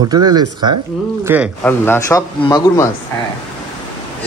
হোটেলে লেস খায় কে? আল্লাহ, সব মাগুর মাছ। হ্যাঁ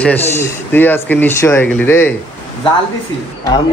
শেষ। তুই আজকে নিশ্চয় হয়ে গেলি রে। জাল দিছি আমি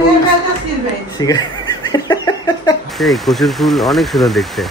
সেই কচুর ফুল অনেক সুন্দর দেখতে।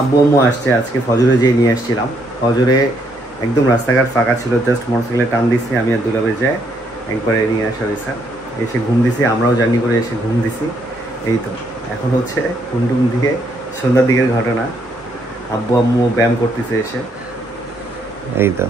আব্বু আম্মু আসছে আজকে। ফজরে যেয়ে নিয়ে আসছিলাম। ফজরে একদম রাস্তাঘাট ফাঁকা ছিল, জাস্ট মোটরসাইকেলে টান দিচ্ছি আমি আর দুলাভাই যায়, একবারে নিয়ে আসা হয়েছে। এসে ঘুম দিছি, আমরাও জার্নি করে এসে ঘুম দিছি। এই তো এখন হচ্ছে টুমটুম দিকে সন্ধ্যার দিকের ঘটনা। আব্বু আম্মু ব্যায়াম করতেছে এসে। এই তো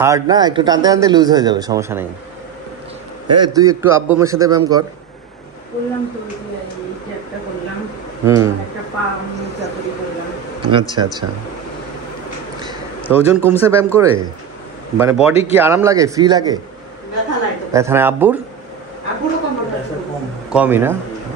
হার্ড না, একটু টানতে টানতে লুজ হয়ে যাবে, সমস্যা নেই। তুই একটু আব্বু আম্মুর সাথে ব্যায়াম কর। আচ্ছা আচ্ছা। তো ওজন কমছে ব্যায়াম করে? মানে বডি কি আরাম লাগে, ফ্রি লাগে? ব্যথা নাই? আব্বুর কমই না?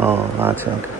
ও আচ্ছা ওকে।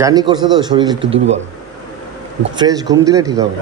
জার্নি করছে তো, শরীর একটু দুর্বল। ফ্রেশ ঘুম দিলে ঠিক হবে।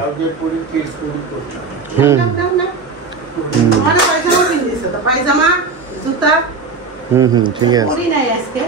ঠিক আছে।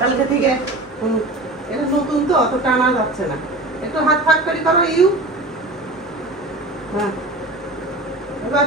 কালকে থেকে এটা নতুন তো অত টানা যাচ্ছে না, একটু হাত ফাঁক করে করো। ইউ হ্যাঁ এবার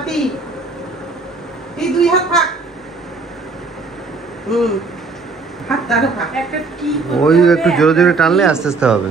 দুই হাত ফাঁক। হাতটা ফাঁক। একটা কি ওই একটু জোরে জোরে টানলে আস্তে আস্তে হবে।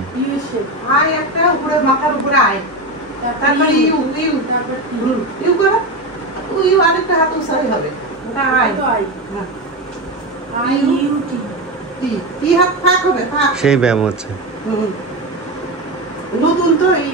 আয় একটা উপরে, মাথার উপরে আয়, তারপরে ইউ ইউ ইউ করো। ইউ আরেকটা হাত উসাই হবে। ওটা আয় হ্যাঁ আই ইউ টি হাত ফাঁক হবে, ফাঁক। সেই ব্যায়াম হচ্ছে। নতুন তো এই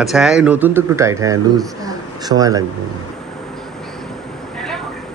আচ্ছা হ্যাঁ, নতুন তো একটু টাইট। হ্যাঁ লুজ সময় লাগবে।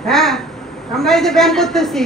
হ্যাঁ আমরা এই যে ব্যায়াম করতেছি।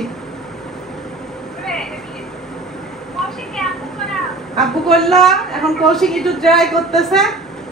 আব্বু করলো, এখন কৌশিক একটু ট্রাই করতেছে।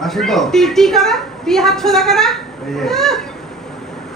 আসে তো টি করা, টি হাত সোজা করা,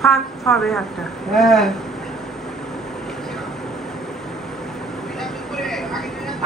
ফাঁক হবে হাতটা। হ্যাঁ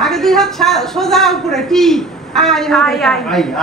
আগে দুই হাত সোজা উপরে, টি আই আই আই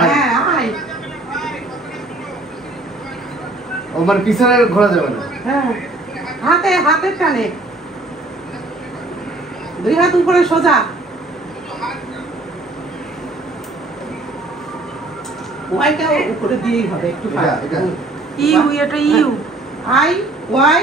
হ্যাঁ আই। ও মানে পিছনে ঘোরা যাবে না। হ্যাঁ হাতের টানে দুই হাত উপরে সোজা। ওয়াইটা উপরে দিয়েই হবে একটু। ইউ, এটা U. I Y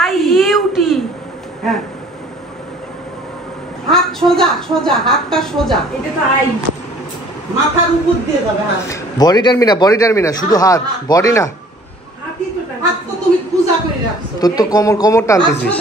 I U T. হ্যাঁ হাত সোজা সোজা, হাতটা সোজা। এটা তো আই। মাথার উপর দিয়ে যাবে হাত। বডি টানবি না, শুধু হাত, বডি না। হাত তো তুমি পূজা করে রাখছো। তোর তো কোমর টানতেছিস।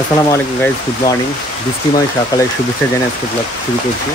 আসসালামু আলাইকুম গাইজ, গুড মর্নিং। বৃষ্টিময় সকালে শুভেচ্ছা জানিয়ে আজকে ব্লগ শুরু করছি।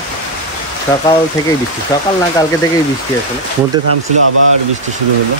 সকাল থেকেই বৃষ্টি, সকাল না কালকে থেকেই বৃষ্টি, আসলে মধ্যে থামছিল, আবার বৃষ্টি শুরু হলো।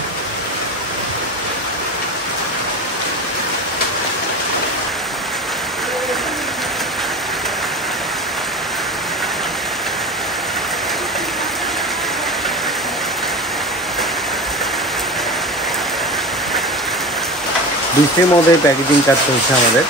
বৃষ্টির মধ্যে প্যাকেজিং কাজ চলছে আমাদের,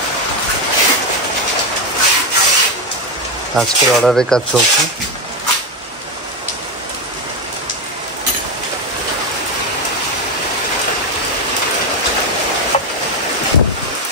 আজকের অর্ডারের কাজ চলছে।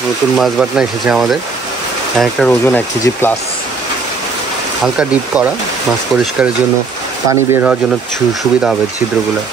নতুন মাছ বাটনা এসেছে আমাদের, একটার ওজন 1 কেজি প্লাস। হালকা ডিপ করা মাছ, পরিষ্কারের জন্য, পানি বের হওয়ার জন্য সুবিধা হবে ছিদ্রগুলো।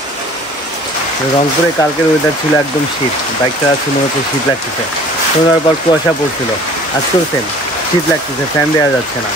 রংপুরে কালকের ওয়েদার ছিল একদম শীত, বাইকটা ছিল হচ্ছে শীত লাগতেছে। সন্ধ্যার পর কুয়াশা পড়ছিল, আজকেও সেম শীত লাগতেছে, ফ্যান দেওয়া যাচ্ছে না,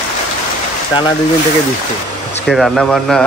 টানা 2 দিন থেকে বৃষ্টি। আজকে রান্না বান্না,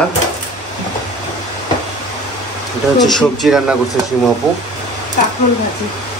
এটা হচ্ছে সবজি রান্না করছে শিমু আপু,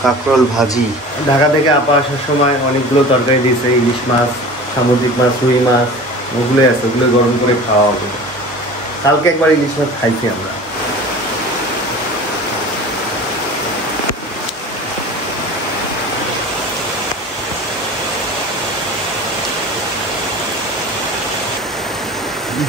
কাঁকরোল ভাজি। ঢাকা থেকে আপা আসার সময় অনেকগুলো তরকারি দিয়েছে, ইলিশ মাছ, সামুদ্রিক মাছ, রুই মাছ, ওগুলোই আছে, ওগুলো গরম করে খাওয়া হবে। কালকে একবার ইলিশ মাছ খাইছি আমরা।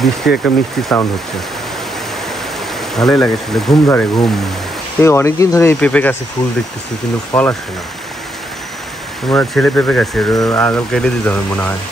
বৃষ্টির একটা মিষ্টি সাউন্ড হচ্ছে, ভালোই লাগে, ছিল ঘুম ধরে ঘুম। এই অনেকদিন ধরে এই পেঁপে গাছে ফুল দেখতেছি, কিন্তু ফল আসে না। তোমার ছেলে পেঁপে গাছে আগাল কেটে দিতে হবে মনে হয়।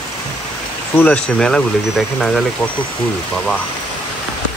ফুল আসছে মেলাগুলো, যে দেখেন আগালে কত ফুল বাবা।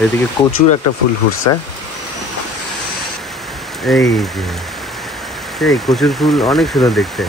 এদিকে কচুর একটা ফুল ফুটছে, এই যে এই কচুর ফুল অনেক সুন্দর দেখতে,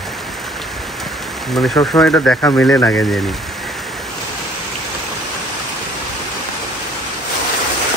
মানে সবসময় এটা দেখা মেলে না কেন জানি।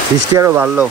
বৃষ্টি আরো বাড়লো।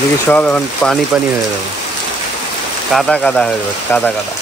দেখি সব এখন পানি পানি হয়ে যাবে, কাদা কাদা হয়ে যাবে, কাদা কাদা।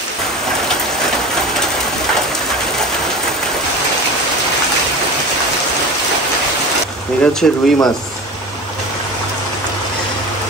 এটা হচ্ছে রুই মাছ,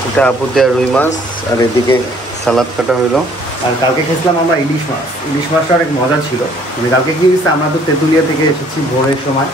এটা আপুর দেওয়া রুই মাছ, আর এদিকে সালাদ কাটা হইলো। আর কালকে খেয়েছিলাম আমরা ইলিশ মাছ। ইলিশ মাছটা অনেক মজা ছিল। মানে কালকে কি হয়েছে, আমরা তো তেঁতুলিয়া থেকে এসেছি ভোরের সময়,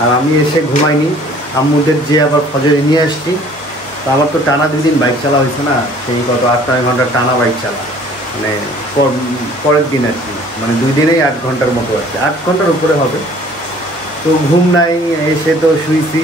আর আমি এসে ঘুমাইনি, আম্মুদের যে আবার ফজরে নিয়ে আসছি। তো আমার তো টানা 2 দিন বাইক চালা হয়েছে না, সেই কত 8-9 ঘন্টা টানা বাইক চালা, মানে পরের দিন আর কি, মানে 2 দিনেই 8 ঘন্টার মতো আছে, 8 ঘন্টার উপরে হবে। তো ঘুম নাই, এসে তো শুইছি,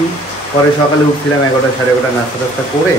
পরে সকালে উঠছিলাম 11টা 11:30 নাস্তা টাস্তা করে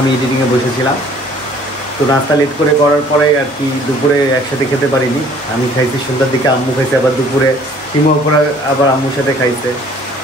আমি এডিটিংয়ে বসেছিলাম। তো নাস্তা লেট করে করার পরে আর কি দুপুরে একসাথে খেতে পারিনি। আমি খাইছি সন্ধ্যার দিকে, আম্মু খাইছে আবার দুপুরে, সিমো ওপরে আবার আম্মুর সাথে খাইছে,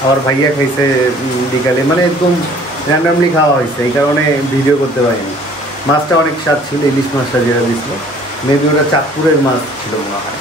আবার ভাইয়া খাইছে বিকালে, মানে একদম র্যান্ডামলি খাওয়া হয়েছে, এই কারণে ভিডিও করতে পারিনি। মাছটা অনেক স্বাদ ছিল, ইলিশ মাছটা যেটা দিছিল, মেবি ওটা চাঁদপুরের মাছ ছিল মনে হয়,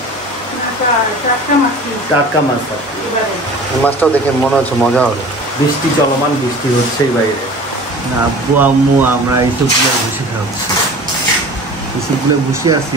টাটকা মাছ। মাছটাও দেখে মনে হচ্ছে মজা হবে। বৃষ্টি চলমান, বৃষ্টি হচ্ছেই বাইরে। আব্বু আম্মু আমরা এইসবগুলো ভুষি খাওয়াচ্ছি, এইসবগুলো ভুষি আসি।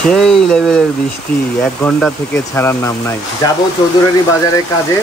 সেই লেভেলের বৃষ্টি, 1 ঘন্টা থেকে ছাড়ার নাম নাই। যাবো চৌধুরানী বাজারে কাজে,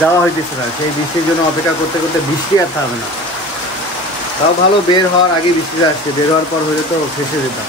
যাওয়া হইতেছে না, সেই বৃষ্টির জন্য অপেক্ষা করতে করতে বৃষ্টি আর থামবে না। তাও ভালো বের হওয়ার আগে বৃষ্টিটা আসছে, বের হওয়ার পর হলে তো ফেসে যেতাম।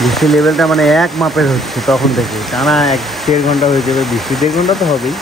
বৃষ্টির লেভেলটা মানে এক মাপের হচ্ছে তখন থেকে, টানা 1-1.5 ঘন্টা হয়ে যাবে বৃষ্টি, 1.5 ঘন্টা তো হবেই।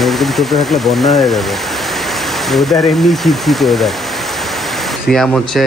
এরকম চলতে থাকলে বন্যা হয়ে যাবে। ওদের এমনি শীত ওদের। সিয়াম হচ্ছে,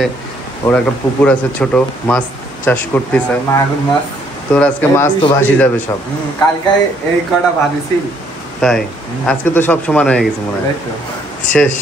ওর একটা পুকুর আছে ছোট, মাছ চাষ করতেছে, মাগুর মাছ। তোর আজকে মাছ তো ভাসি যাবে সব। কালকে এই কটা ভাবিছিল, তাই আজকে তো সব সমান হয়ে গেছে মনে হয়, শেষ।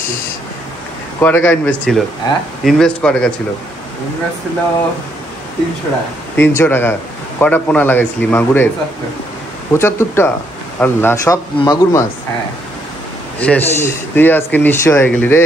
কয় টাকা ইনভেস্ট ছিল? ইনভেস্ট কয় টাকা ছিল? ইনভেস্ট ছিল 300 টাকা। 300 টাকা। কটা পোনা লাগাইছিলি মাগুরের? 75টা। আল্লাহ, সব মাগুর মাছ? হ্যাঁ। শেষ, তুই আজকে নিঃস্ব হয়ে গেলি রে।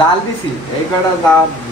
জাল দিছি, এই কটা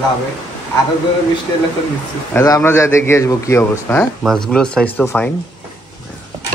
যাবে, আরো করে বৃষ্টি এলে তো নিচ্ছি। আচ্ছা আমরা যাই দেখে আসবো কি অবস্থা। হ্যাঁ, মাছগুলোর সাইজ তো ফাইন,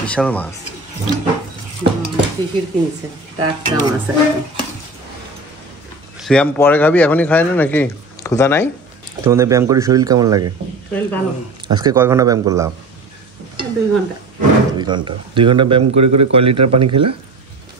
বিশাল মাছ। শিশির কিনছে, টাটকা মাছ। সিয়াম পরে খাবি, এখনই খায় না নাকি? ক্ষুধা নাই? তোমাদের ব্যায়াম করে শরীর কেমন লাগে? শরীর ভালো। আজকে কয় ঘন্টা ব্যায়াম করলাম? 2 ঘন্টা। 2 ঘন্টা ব্যায়াম করে করে কয় লিটার পানি খেলে?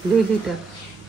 2 লিটার।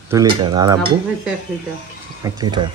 2 লিটার। আর আব্বু? 1 লিটার। 1 লিটার।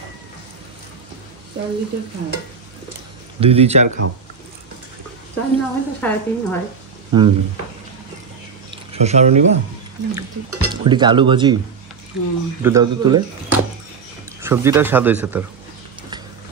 4 লিটার খায়। 2 4 খাও। 4 না হয় তো 3.5 হয়। শশা আরো নিবা? ওদিকে আলু ভাজি একটু দাও তো তুলে। সবজিটা স্বাদ হয়েছে তোর।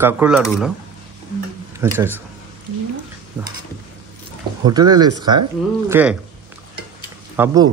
কাঁকড় লাড়ু না? আচ্ছা আচ্ছা। হোটেলে লেস খায় কে? আব্বু?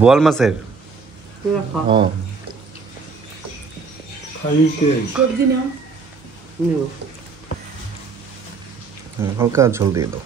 বোয়াল মাছের? ও, সবজি নাও। হালকা ঝোল দিয়ে দাও।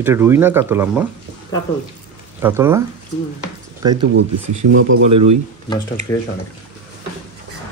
এটা রুই না কাতল আম্মা? কাতল। কাতল না? তাই তো বলতেছি, সীমাপা বলে রুই। মাছটা ফ্রেশ অনেক।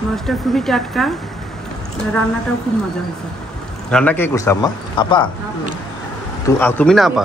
মাছটা খুবই টাটকা, রান্নাটাও খুব মজা হয়েছে। রান্না কে করছে আম্মা? আপা? তুমি না আপা?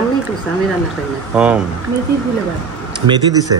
আমি করছি, আমি রান্না করি না। মেথি ফ্লেভার। মেথি দিছে?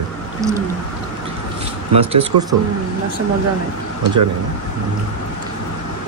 মাছ টেস্ট করছো? মাছটা মজা নেই। মজা নেই।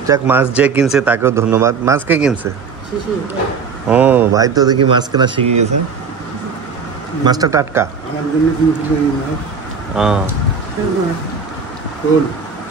যাক, মাছ যে কিনছে তাকেও ধন্যবাদ। মাছ কে কিনছে? শিশির। ও ভাই তো দেখি মাছ কেনা শিখে গেছে। মাছটা টাটকা? আমার জন্য কিনছিল এই মাছ।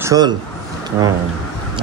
শোল।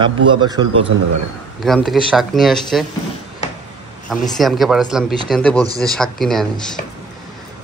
আব্বু আবার শোল পছন্দ করে। গ্রাম থেকে শাক নিয়ে আসছে। আমি সিয়ামকে পাঠাচ্ছিলাম বৃষ্টি আনতে, বলছি যে শাক কিনে আনিস।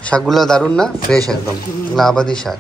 শাকগুলো দারুণ না? ফ্রেশ একদম, আবাদি শাক।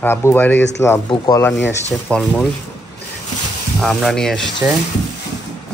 আর আব্বু বাইরে গেছিলো, আব্বু কলা নিয়ে আসছে, ফলমূল। আমরা নিয়ে আসছে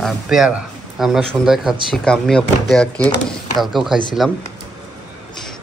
আর পেয়ারা। আমরা সন্ধ্যায় খাচ্ছি কাম্মি আপুর দেয়া কেক, কালকেও খাইছিলাম।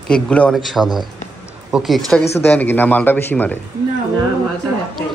কেকগুলো অনেক স্বাদ হয়। ও কি এক্সট্রা কিছু দেয় নাকি, না মালটা বেশি মারে? না মাঝে একটাই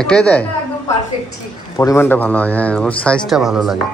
একটাই দেয়, একদম পারফেক্ট ঠিক। পরিমাণটা ভালো হয়। হ্যাঁ, ওর সাইজটা ভালো লাগে।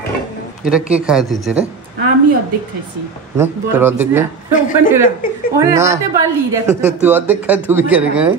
এটা কে খাই দিচ্ছে রে? আমি অর্ধেক খাইছি। না তোর অর্ধেক না, না। হাতে বালি দেখো তুই অর্ধেক খাই, তুমি কেন খাই?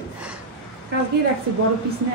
কালকে রাখছি বড় পিস না।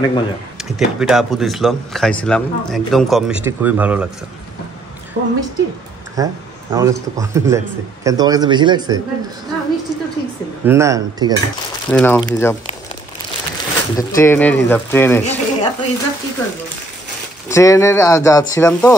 অনেক মজা। তেল পিঠা আপু দিছিল, খাইছিলাম, একদম কম মিষ্টি, খুবই ভালো লাগছে। কম মিষ্টি হ্যাঁ, আমার কাছে তো কমই লাগছে। কেন তোমার কাছে বেশি লাগছে? না, মিষ্টি তো ঠিক ছিল। না ঠিক আছে, এই নাও হিজাব। এটা ট্রেনের হিজাব, ট্রেনের। এত হিসাব কি করবো? ট্রেনের যাচ্ছিলাম তো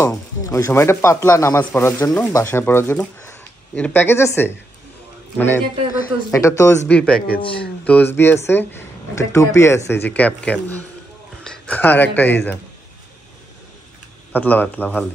ওই সময়, এটা পাতলা নামাজ পড়ার জন্য, বাসায় পড়ার জন্য। এর প্যাকেজ আছে, মানে একটা তসবির প্যাকেজ, তসবি আছে, একটা টুপি আছে, যে ক্যাপ ক্যাপ, আর একটা হিজাব, পাতলা পাতলা ভালো।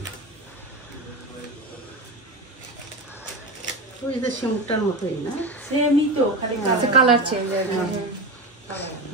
ওই যে শিমুকটার মতোই না, সেমই তো, খালি কালার চেঞ্জ আর কি।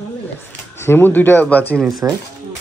ভালোই আছে। সেমু দুইটা বাঁচি নিছে,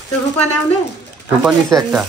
তো রূপা নাও নে, রূপা নিছে একটা,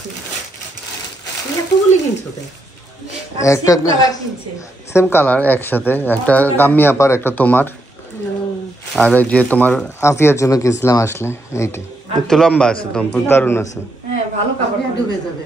এতগুলি কিনছো তো? একটা সেম কালার একসাথে, একটা গাম্মি আপার, একটা তোমার, আর ওই যে তোমার আফিয়ার জন্য কিনছিলাম আসলে, এইটাই। একটু লম্বা আছে, তো দারুণ আছে। হ্যাঁ ভালো কাপড় ডুবে যাবে।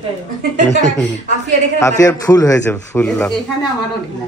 আফিয়ার ফুল হয়েছে, ফুল লাভ। এখানে আমারও ঢিলা।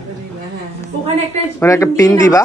ওখানে একটা মানে একটা পিন দিবা,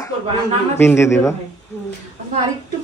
পিন দিয়ে দিবা,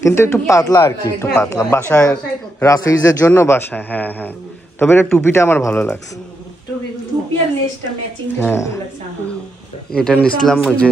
কিন্তু একটু পাতলা আর কি, একটু পাতলা বাসায় রাফিউজের জন্য বাসায়। হ্যাঁ হ্যাঁ, তবে এটা টুপিটা আমার ভালো লাগছে। টুপি আর লেসটা ম্যাচিং হ্যাঁ। সুন্দর লাগছে আমার। এটা নিছিলাম, ওই যে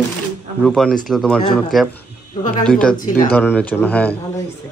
রূপা নিছিল তোমার জন্য ক্যাপ, দুইটা দুই ধরনের জন্য। হ্যাঁ, ভালো হয়েছে।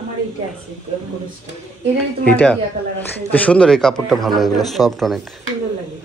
আমার এইটা আছে কোরসটা। এটা এটা সুন্দর, এই কাপড়টা ভালো, এগুলো সফট অনেক। সুন্দর লাগে।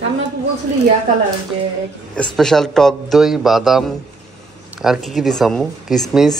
কামনাপু বলছিল ইয়া কালার যে স্পেশাল টক দই, বাদাম, আর কি কি দিস আম্মু? কিশমিশ,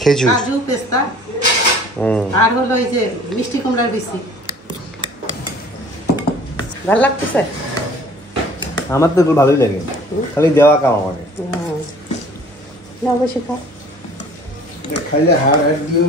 খেজুর, কাজু, পেস্তা, আর হলো এই যে মিষ্টি কুমড়ার বিচি। ভালো লাগতেছে? আমার তো এগুলো ভালোই লাগে, খালি দেওয়া কাম আমাকে। না বেশি খা। খাইলে হাড় হাড় দিও।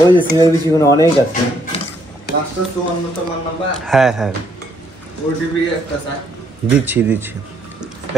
ওই যে সিঙ্গেল বিচি কোনো অনেক আছে। লাস্টে 54 তোমার নাম্বার, হ্যাঁ হ্যাঁ, ওটিপি একটা চাই। দিচ্ছি দিচ্ছি।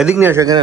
এদিক নিয়ে আসো, কেন